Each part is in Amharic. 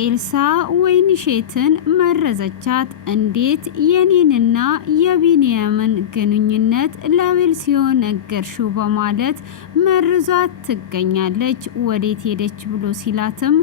ኤልሳ ወይንሸትን መረዘቻት። እንዴት የኔንና የቢንያምን ግንኙነት ለቤልሲዮን ነገርሽው በማለት መርዟት ትገኛለች። ወዴት ሄደች ብሎ ሲላትም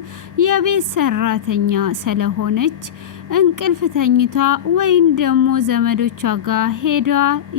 የቤት ሰራተኛ ስለሆነች እንቅልፍ ተኝታ ወይም ደግሞ ዘመዶቿ ጋር ሄዳ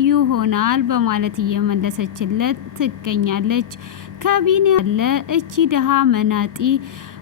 ይሆናል በማለት እየመለሰችለት ትገኛለች። ከቢንያም እቺ ደሃ መናጢ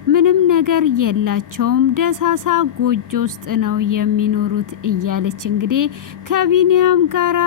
ምንም ነገር የላቸውም፣ ደሳሳ ጎጆ ውስጥ ነው የሚኖሩት እያለች እንግዲህ ከቢንያም ጋራ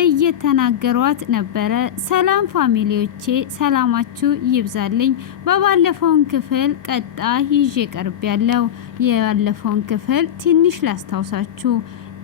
እየተናገሯት ነበረ። ሰላም ፋሚሊዎቼ፣ ሰላማችሁ ይብዛልኝ። በባለፈውን ክፍል ቀጣይ ይዤ ቀርብ ያለው ያለፈውን ክፍል ትንሽ ላስታውሳችሁ።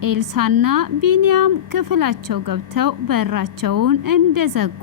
ኤልሳና ቢንያም ክፍላቸው ገብተው በራቸውን እንደዘጉ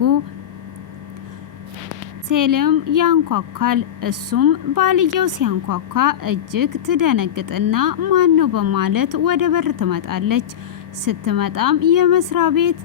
ሴሎም ያንኳኳል። እሱም ባልየው ሲያንኳኳ እጅግ ትደነግጥና ማን ነው በማለት ወደ በር ትመጣለች። ስትመጣም የመስሪያ ቤት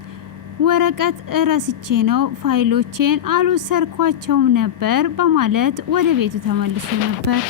ወረቀት ረስቼ ነው፣ ፋይሎቼን አልወሰድኳቸውም ነበር በማለት ወደ ቤቱ ተመልሶ ነበር።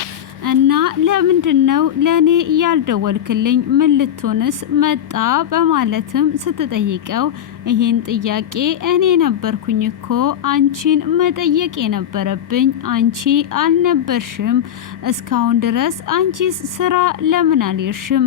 እና ለምንድን ነው ለኔ ያልደወልክልኝ? ምን ልትሆንስ መጣ? በማለትም ስትጠይቀው ይህን ጥያቄ እኔ ነበርኩኝ እኮ አንቺን መጠየቅ የነበረብኝ፣ አንቺ አልነበርሽም። እስካሁን ድረስ አንቺስ ስራ ለምን አልሄድሽም?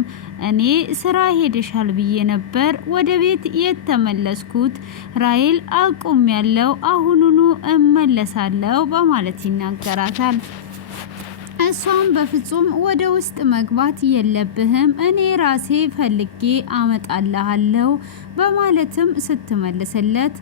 እኔ ስራ ሄደሻል ብዬ ነበር ወደ ቤት የተመለስኩት። ራይል አቁም ያለው አሁኑኑ እመለሳለሁ በማለት ይናገራታል። እሷም በፍጹም ወደ ውስጥ መግባት የለብህም፣ እኔ ራሴ ፈልጌ አመጣልሃለሁ በማለትም ስትመልስለት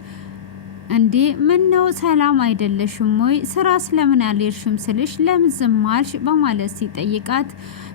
እንዴ ምን ነው ሰላም አይደለሽም ወይ? ስራ ስለምን አልሄድሽም ስልሽ ለምን ዝም አልሽ? በማለት ሲጠይቃት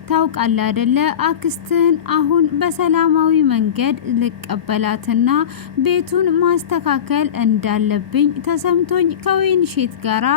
ታውቃለህ አይደለ አክስትህን አሁን በሰላማዊ መንገድ ልቀበላትና ቤቱን ማስተካከል እንዳለብኝ ተሰምቶኝ ከወይንሸት ጋራ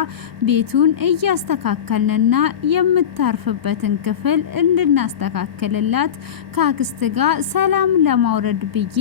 ቤቱን እያስተካከልንና የምታርፍበትን ክፍል እንድናስተካክልላት ከአክስት ጋር ሰላም ለማውረድ ብዬ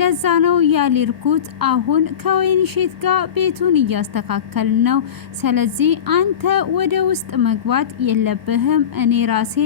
ለዛ ነው ያልሄድኩት። አሁን ከወይንሸት ጋር ቤቱን እያስተካከልን ነው። ስለዚህ አንተ ወደ ውስጥ መግባት የለብህም፣ እኔ ራሴ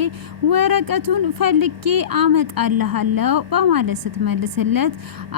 ወረቀቱን ፈልጌ አመጣልሃለሁ በማለት ስትመልስለት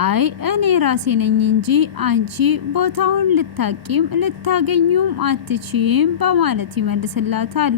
አይ እኔ ራሴ ነኝ እንጂ አንቺ ቦታውን ልታቂም ልታገኙም አትችይም በማለት ይመልስላታል።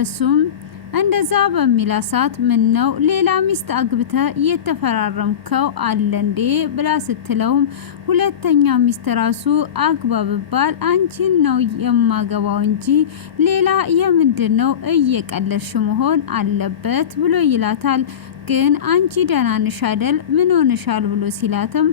እሱም እንደዛ በሚላ ሰዓት ምን ነው ሌላ ሚስት አግብተ የተፈራረምከው አለ እንዴ ብላ ስትለውም ሁለተኛ ሚስት ራሱ አግባብባል አንቺን ነው የማገባው እንጂ ሌላ የምንድን ነው እየቀለድሽ መሆን አለበት ብሎ ይላታል። ግን አንቺ ደህና ነሽ አይደል? ምን ሆነሻል ብሎ ሲላትም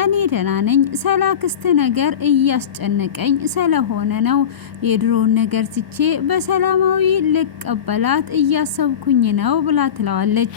እኔ ደህና ነኝ፣ ሰላክስት ነገር እያስጨነቀኝ ስለሆነ ነው የድሮውን ነገር ትቼ በሰላማዊ ልቀበላት እያሰብኩኝ ነው ብላ ትለዋለች።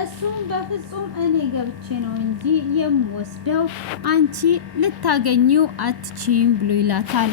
እሱም በፍጹም እኔ ገብቼ ነው እንጂ የምወስደው አንቺ ልታገኘው አትችይም ብሎ ይላታል።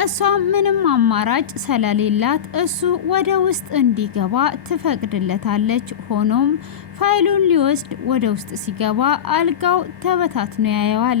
እሷ ምንም አማራጭ ስለሌላት እሱ ወደ ውስጥ እንዲገባ ትፈቅድለታለች። ሆኖም ፋይሉን ሊወስድ ወደ ውስጥ ሲገባ አልጋው ተበታትኖ ያየዋል።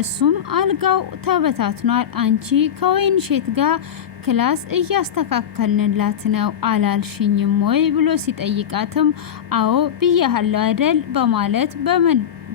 እሱም አልጋው ተበታትኗል፣ አንቺ ከወይንሸት ጋር ክላስ እያስተካከልንላት ነው አላልሽኝም ወይ ብሎ ሲጠይቃትም አዎ ብያለሁ አይደል በማለት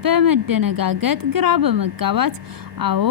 በመደነጋገጥ ግራ በመጋባት አዎ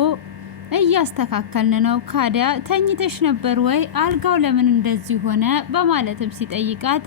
እያስተካከልን ነው፣ ካዲያ ተኝተሽ ነበር ወይ? አልጋው ለምን እንደዚህ ሆነ? በማለትም ሲጠይቃት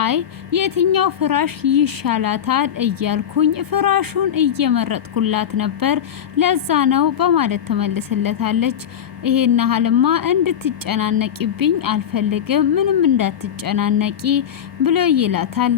አይ የትኛው ፍራሽ ይሻላታል እያልኩኝ ፍራሹን እየመረጥኩላት ነበር፣ ለዛ ነው በማለት ትመልስለታለች። ይሄን ያህልማ እንድትጨናነቂብኝ አልፈልግም፣ ምንም እንዳትጨናነቂ ብሎ ይላታል።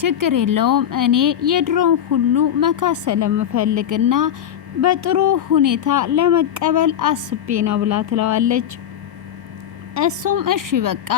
ችግር የለውም እኔ የድሮውን ሁሉ መካስ ስለምፈልግና በጥሩ ሁኔታ ለመቀበል አስቤ ነው ብላ ትለዋለች። እሱም እሺ በቃ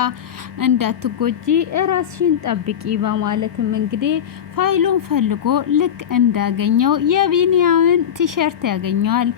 እንዳትጎጂ ራስሽን ጠብቂ በማለትም እንግዲህ ፋይሉን ፈልጎ ልክ እንዳገኘው የቢንያምን ቲሸርት ያገኘዋል።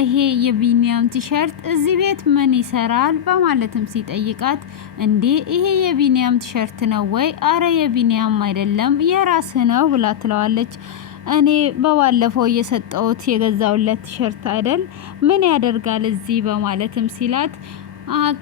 ይሄ የቢንያም ቲሸርት እዚህ ቤት ምን ይሰራል በማለትም ሲጠይቃት እንዴ ይሄ የቢንያም ቲሸርት ነው ወይ? አረ የቢንያም አይደለም የራስ ነው ብላ ትለዋለች። እኔ በባለፈው እየሰጠሁት የገዛውለት ቲሸርት አይደል ምን ያደርጋል እዚህ በማለትም ሲላት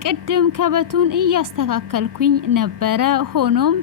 ቅድም ከበቱን እያስተካከልኩኝ ነበረ። ሆኖም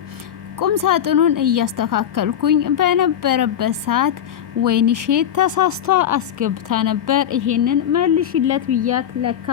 ቁም ሳጥኑን እያስተካከልኩኝ በነበረበት ሰዓት ወይንሼት ተሳስቷ አስገብታ ነበር። ይሄንን መልሽለት ብያት ለካ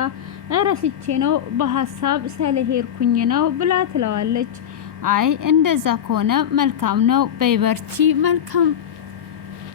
እረስቼ ነው በሀሳብ ስለሄድኩኝ ነው ብላ ትለዋለች። አይ እንደዛ ከሆነ መልካም ነው፣ በይበርቺ፣ መልካም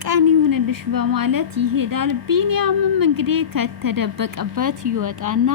ቀን ይሁንልሽ በማለት ይሄዳል። ቢኒያምም እንግዲህ ከተደበቀበት ይወጣና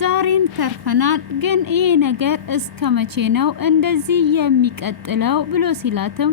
ዛሬን ተርፈናል፣ ግን ይሄ ነገር እስከ መቼ ነው እንደዚህ የሚቀጥለው ብሎ ሲላትም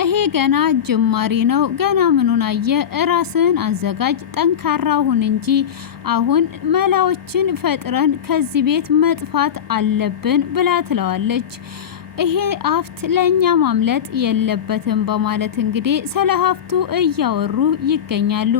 ይሄ ገና ጅማሬ ነው፣ ገና ምኑን አየ፣ ራስን አዘጋጅ፣ ጠንካራ ሁን እንጂ አሁን መላዎችን ፈጥረን ከዚህ ቤት መጥፋት አለብን ብላ ትለዋለች። ይሄ ሀብት ለእኛ ማምለጥ የለበትም በማለት እንግዲህ ስለ ሀብቱ እያወሩ ይገኛሉ።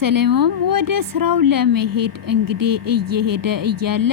ሰለሞን ወደ ስራው ለመሄድ እንግዲህ እየሄደ እያለ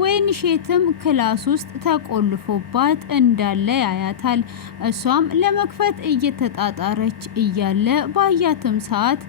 ወይንሼትም ክላስ ውስጥ ተቆልፎባት እንዳለ ያያታል። እሷም ለመክፈት እየተጣጣረች እያለ ባያትም ሰዓት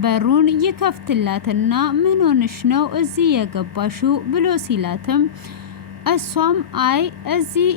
በሩን ይከፍትላትና ምን ሆነሽ ነው እዚህ የገባሽው ብሎ ሲላትም እሷም አይ እዚህ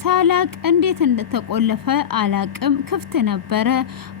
ሳላቅ እንዴት እንደተቆለፈ አላቅም፣ ክፍት ነበረ፣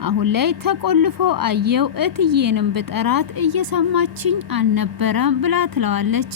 አሁን ላይ ተቆልፎ አየው፣ እትዬንም ብጠራት እየሰማችኝ አልነበረም ብላ ትለዋለች።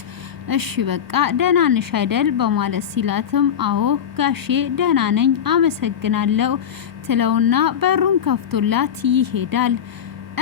እሺ በቃ ደህና ነሽ አይደል በማለት ሲላትም አዎ ጋሼ ደህና ነኝ አመሰግናለሁ ትለውና በሩን ከፍቶላት ይሄዳል።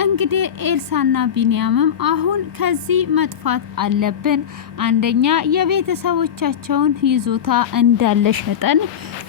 እንግዲህ ኤልሳና ቢንያምም አሁን ከዚህ መጥፋት አለብን፣ አንደኛ የቤተሰቦቻቸውን ይዞታ እንዳለ ሸጠን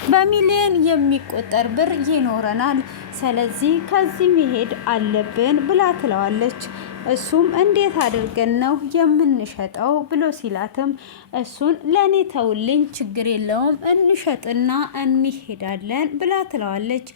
በሚሊዮን የሚቆጠር ብር ይኖረናል፣ ስለዚህ ከዚህ መሄድ አለብን ብላ ትለዋለች። እሱም እንዴት አድርገን ነው የምንሸጠው ብሎ ሲላትም እሱን ለኔ ተውልኝ፣ ችግር የለውም እንሸጥና እንሄዳለን ብላ ትለዋለች።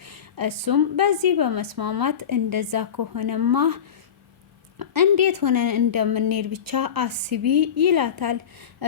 እሱም በዚህ በመስማማት እንደዛ ከሆነማ እንዴት ሆነን እንደምንሄድ ብቻ አስቢ ይላታል።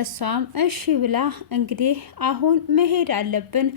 እሷም እሺ ብላ እንግዲህ አሁን መሄድ አለብን፣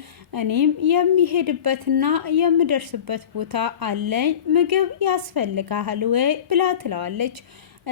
እኔም የሚሄድበትና የምደርስበት ቦታ አለኝ፣ ምግብ ያስፈልጋል ወይ ብላ ትለዋለች።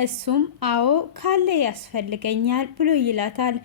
እሱም አዎ ካለ ያስፈልገኛል ብሎ ይላታል።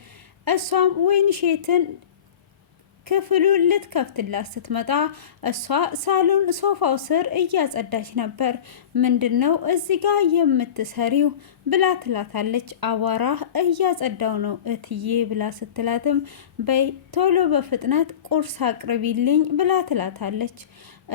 እሷም ወይንሼትን ክፍሉን ልትከፍትላት ስትመጣ እሷ ሳሎን ሶፋው ስር እያጸዳች ነበር። ምንድነው እዚህ ጋር የምትሰሪው ብላ ትላታለች። አቧራ እያጸዳው ነው እትዬ ብላ ስትላትም በይ ቶሎ በፍጥነት ቁርስ አቅርቢልኝ ብላ ትላታለች።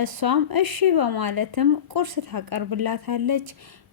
እሷም እሺ በማለትም ቁርስ ታቀርብላታለች።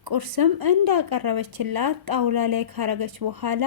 ቁርስም እንዳቀረበችላት ጣውላ ላይ ካረገች በኋላ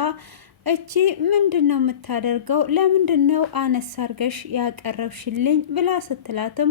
እቺ ምንድነው የምታደርገው? ለምንድነው አነስ አርገሽ ያቀረብሽልኝ ብላ ስትላትም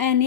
እኔ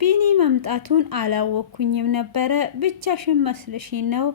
ቢኒ መምጣቱን አላወኩኝም ነበረ፣ ብቻሽን መስልሽ ነው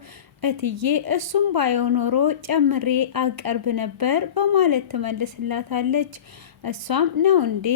እትዬ፣ እሱም ባየው ኖሮ ጨምሬ አቀርብ ነበር በማለት ትመልስላታለች። እሷም ነው እንዴ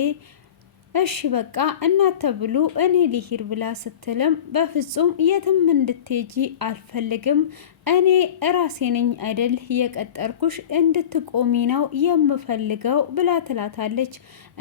እሺ በቃ እናተ ብሉ እኔ ሊሂድ ብላ ስትልም በፍጹም የትም እንድትሄጂ አልፈልግም፣ እኔ ራሴ ነኝ አይደል የቀጠርኩሽ፣ እንድትቆሚ ነው የምፈልገው ብላ ትላታለች።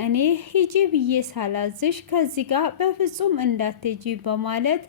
እኔ ሂጂ ብዬ ሳላዝሽ ከዚህ ጋር በፍጹም እንዳትሄጂ በማለት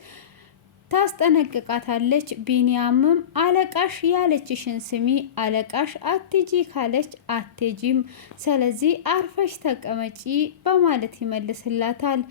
ታስጠነቅቃታለች። ቢንያምም አለቃሽ ያለችሽን ስሚ፣ አለቃሽ አትጂ ካለች አትጂም፣ ስለዚህ አርፈሽ ተቀመጪ በማለት ይመልስላታል።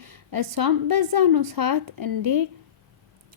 እሷም በዛኑ ሰዓት እንዴ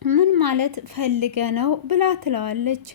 ምን ማለት ፈልገ ነው ብላ ትለዋለች።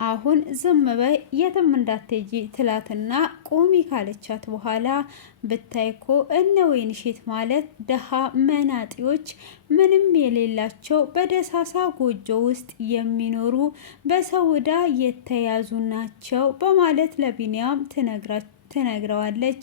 አሁን ዝም በይ የትም እንዳትጂ ትላትና ቁሚ ካለቻት በኋላ ብታይኮ እነ ወይንሼት ማለት ደሃ መናጢዎች ምንም የሌላቸው በደሳሳ ጎጆ ውስጥ የሚኖሩ በሰው ዕዳ የተያዙ ናቸው በማለት ለቢንያም ትነግረዋለች።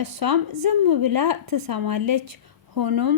እሷም ዝም ብላ ትሰማለች። ሆኖም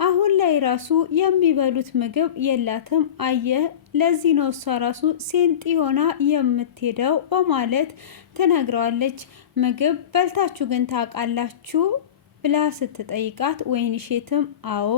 አሁን ላይ ራሱ የሚበሉት ምግብ የላትም። አየህ ለዚህ ነው እሷ ራሱ ሴንጢ ሆና የምትሄደው በማለት ትነግረዋለች። ምግብ በልታችሁ ግን ታውቃላችሁ ብላ ስትጠይቃት ወይንሼትም አዎ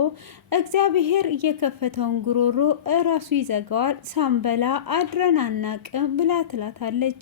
እግዚአብሔር የከፈተውን ጉሮሮ እራሱ ይዘጋዋል፣ ሳንበላ አድረን አናቅም ብላ ትላታለች።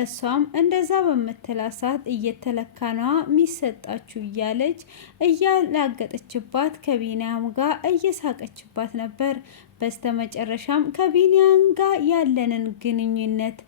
እሷም እንደዛ በምትላሳት እየተለካነዋ ሚሰጣችሁ እያለች እያላገጠችባት ከቢንያም ጋር እየሳቀችባት ነበር። በስተመጨረሻም ከቢንያም ጋር ያለንን ግንኙነት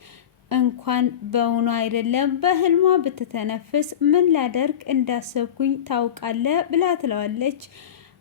እንኳን በእውኑ አይደለም በህልሟ ብትተነፍስ ምን ላደርግ እንዳሰብኩኝ ታውቃለ ብላ ትለዋለች።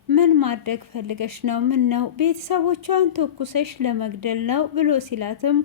ምን ማድረግ ፈልገሽ ነው? ምን ነው ቤተሰቦቿን ተኩሰሽ ለመግደል ነው ብሎ ሲላትም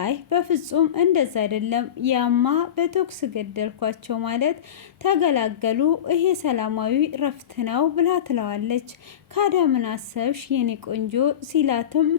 አይ በፍጹም እንደዛ አይደለም፣ ያማ በተኩስ ገደልኳቸው ማለት ተገላገሉ፣ ይሄ ሰላማዊ ረፍት ነው ብላ ትለዋለች። ካዲያ ምን አሰብሽ የኔ ቆንጆ ሲላትም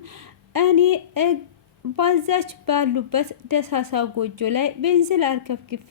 እኔ ባዛች ባሉበት ደሳሳ ጎጆ ላይ ቤንዚል አርከፍክፌ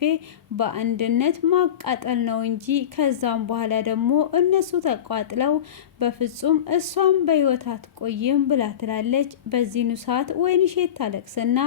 በአንድነት ማቃጠል ነው እንጂ ከዛም በኋላ ደግሞ እነሱ ተቋጥለው በፍጹም እሷም በህይወት አትቆይም ብላ ትላለች። በዚህኑ ሰዓት ወይንሼት ታለቅስና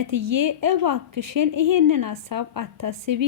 እትዬ እባክሽን ይሄንን ሀሳብ አታስቢ፣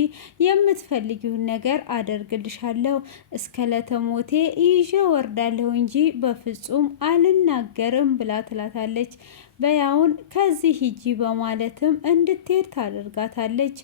የምትፈልጊውን ነገር አደርግልሻለሁ፣ እስከ ለተሞቴ ይዤ ወርዳለሁ እንጂ በፍጹም አልናገርም ብላ ትላታለች። በያውን ከዚህ ሂጂ በማለትም እንድትሄድ ታደርጋታለች።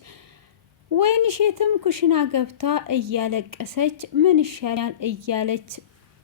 ወይንሼትም ኩሽና ገብታ እያለቀሰች ምን ይሻላል እያለች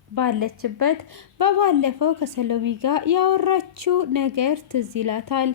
ባለችበት በባለፈው ከሰሎሚ ጋር ያወራችው ነገር ትዝ ይላታል።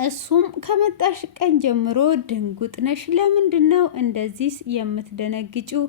እሱም ከመጣሽ ቀን ጀምሮ ድንጉጥ ነሽ፣ ለምንድን ነው እንደዚህ የምትደነግጪው?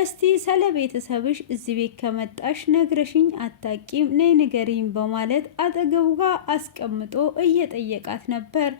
እስቲ ስለ ቤተሰብሽ እዚህ ቤት ከመጣሽ ነግረሽኝ አታቂም፣ ነይ ንገሪኝ በማለት አጠገቡ ጋር አስቀምጦ እየጠየቃት ነበር።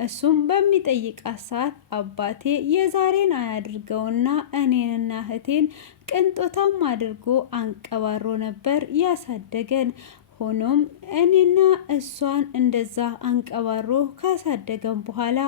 እሱም በሚጠይቃት ሰዓት አባቴ የዛሬን አያድርገውና እኔንና እህቴን ቅንጦታም አድርጎ አንቀባሮ ነበር ያሳደገን። ሆኖም እኔና እሷን እንደዛ አንቀባሮ ካሳደገን በኋላ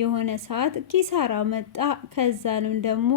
የሆነ ሰዓት ኪሳራ መጣ። ከዛንም ደግሞ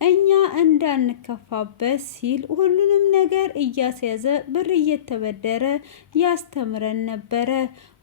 እኛ እንዳንከፋበት ሲል ሁሉንም ነገር እያስያዘ ብር እየተበደረ ያስተምረን ነበረ።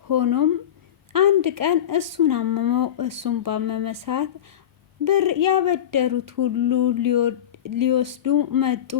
ሆኖም አንድ ቀን እሱን አመመው። እሱን ባመመ ሰዓት ብር ያበደሩት ሁሉ ሊወስዱ መጡ።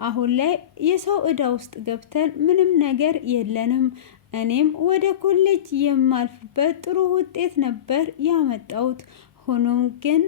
አሁን ላይ የሰው እዳ ውስጥ ገብተን ምንም ነገር የለንም። እኔም ወደ ኮሌጅ የማልፍበት ጥሩ ውጤት ነበር ያመጣሁት። ሆኖም ግን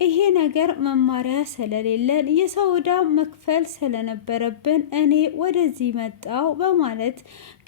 ይሄ ነገር መማሪያ ስለሌለን የሰው እዳ መክፈል ስለነበረብን እኔ ወደዚህ መጣው በማለት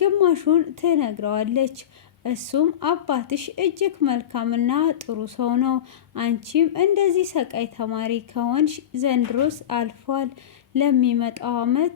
ግማሹን ትነግረዋለች። እሱም አባትሽ እጅግ መልካምና ጥሩ ሰው ነው፣ አንቺም እንደዚህ ሰቃይ ተማሪ ከሆንሽ ዘንድሮስ አልፏል፣ ለሚመጣው አመት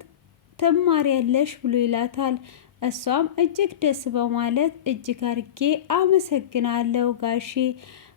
ትማሪያለሽ ብሎ ይላታል። እሷም እጅግ ደስ በማለት እጅግ አርጌ አመሰግናለሁ ጋሼ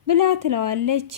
ብላ ትለዋለች።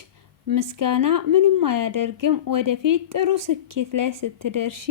ምስጋና ምንም አያደርግም፣ ወደፊት ጥሩ ስኬት ላይ ስትደርሺ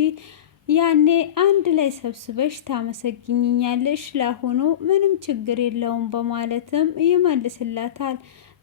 ያኔ አንድ ላይ ሰብስበሽ ታመሰግኝኛለሽ፣ ላሁኑ ምንም ችግር የለውም በማለትም ይመልስላታል።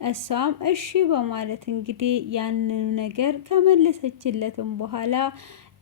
እሷም እሺ በማለት እንግዲህ ያንን ነገር ከመለሰችለትም በኋላ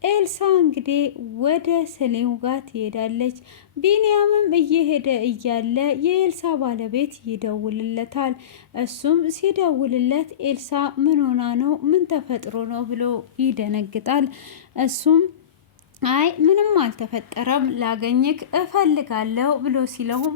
ኤልሳ እንግዲህ ወደ ሰሌም ጋር ትሄዳለች። ቢንያምም እየሄደ እያለ የኤልሳ ባለቤት ይደውልለታል። እሱም ሲደውልለት ኤልሳ ምን ሆና ነው? ምን ተፈጥሮ ነው ብሎ ይደነግጣል። እሱም አይ ምንም አልተፈጠረም፣ ላገኝክ እፈልጋለሁ ብሎ ሲለውም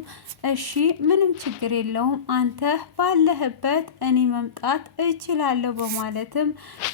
እሺ ምንም ችግር የለውም፣ አንተ ባለህበት እኔ መምጣት እችላለሁ በማለትም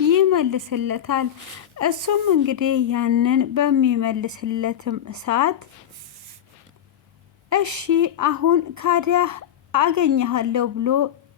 ይመልስለታል። እሱም እንግዲህ ያንን በሚመልስለትም ሰዓት እሺ አሁን ካዲያ አገኘሃለሁ ብሎ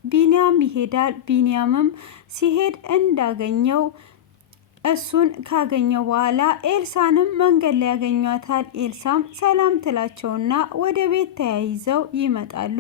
ቢንያም ይሄዳል። ቢንያምም ሲሄድ እንዳገኘው እሱን ካገኘው በኋላ ኤልሳንም መንገድ ላይ ያገኟታል። ኤልሳም ሰላም ትላቸውና ወደ ቤት ተያይዘው ይመጣሉ።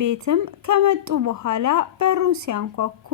ቤትም ከመጡ በኋላ በሩን ሲያንኳኩ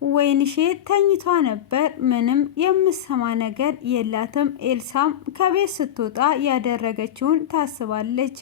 ወይንሼት ተኝቷ ነበር። ምንም የምሰማ ነገር የላትም። ኤልሳም ከቤት ስትወጣ ያደረገችውን ታስባለች።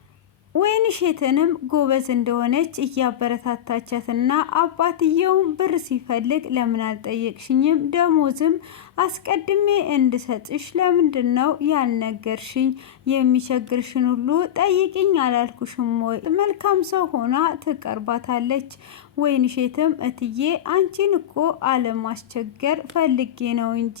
ወይንሼትንም ጎበዝ እንደሆነች እያበረታታቻትና አባትየውም ብር ሲፈልግ ለምን አልጠየቅሽኝም? ደሞዝም አስቀድሜ እንድሰጥሽ ለምንድን ነው ያልነገርሽኝ? የሚቸግርሽን ሁሉ ጠይቅኝ አላልኩሽም ወይ? መልካም ሰው ሆና ትቀርባታለች። ወይንሼትም እትዬ አንቺን እኮ አለማስቸገር ፈልጌ ነው እንጂ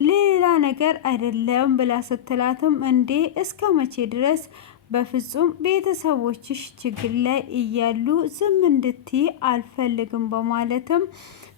ሌላ ነገር አይደለም ብላ ስትላትም እንዴ እስከ መቼ ድረስ በፍጹም ቤተሰቦችሽ ችግር ላይ እያሉ ዝም እንድትይ አልፈልግም በማለትም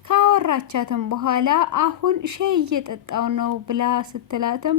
ካወራቻትም በኋላ አሁን ሻይ እየጠጣው ነው ብላ ስትላትም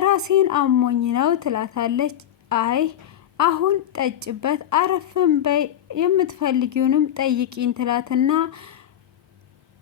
ራሴን አሞኝ ነው ትላታለች። አይ አሁን ጠጭበት፣ አረፍም በይ፣ የምትፈልጊውንም ጠይቂኝ ትላትና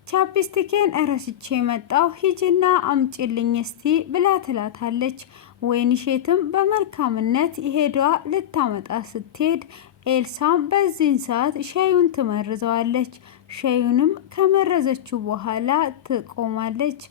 ቻፕስቲኬን እረስቼ መጣሁ ሂጂና አምጪልኝ እስቲ ብላ ትላታለች። ወይንሸትም በመልካምነት ሄዷ ልታመጣ ስትሄድ ኤልሳም በዚህን ሰዓት ሻዩን ትመርዘዋለች። ሻዩንም ከመረዘችው በኋላ ትቆማለች።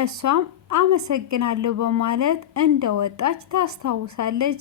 እሷም አመሰግናለሁ በማለት እንደወጣች ታስታውሳለች።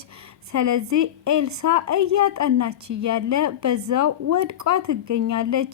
ስለዚህ ኤልሳ እያጠናች እያለ በዛው ወድቋ ትገኛለች።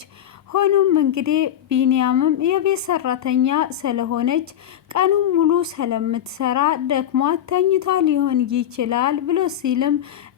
ሆኖም እንግዲህ ቢንያምም የቤት ሰራተኛ ስለሆነች ቀኑን ሙሉ ስለምትሰራ ደክሟት ተኝታ ሊሆን ይችላል ብሎ ሲልም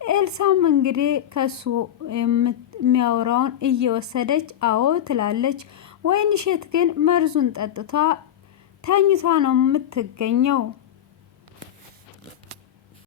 ኤልሳም እንግዲህ ከሱ የሚያወራውን እየወሰደች አዎ ትላለች። ወይንሸት ግን መርዙን ጠጥታ ተኝታ ነው የምትገኘው።